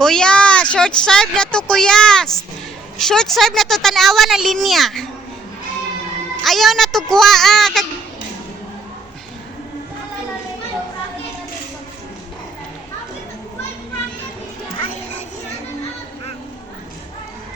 Kuya, short serve na to, kuya. Short serve na to, tanawa ng linya. Ayaw na to kuha.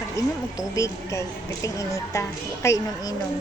Pag-inom og tubig kay kating inita. Kay inom-inom.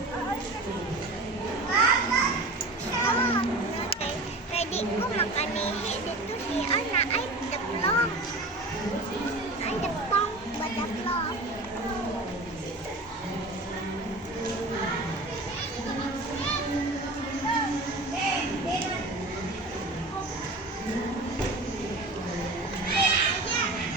Pwede ko makanihi dito si Ana ay daplong. Ay daplong ba daplong?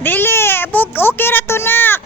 Dili, okay ra to nak.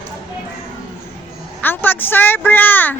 Ang pag-serve ra.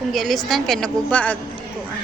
Kung gilistan kay naguba ag kuan.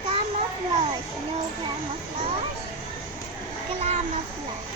Camouflage. No camouflage. Camouflage.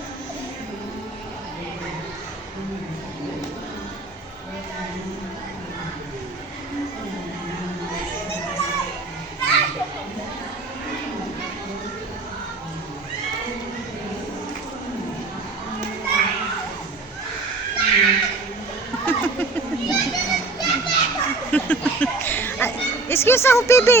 Excuse ako, Pibi.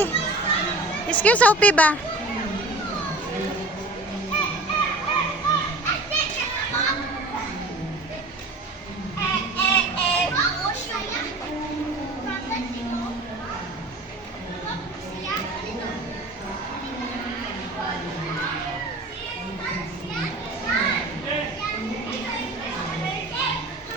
Excuse ako, Piba.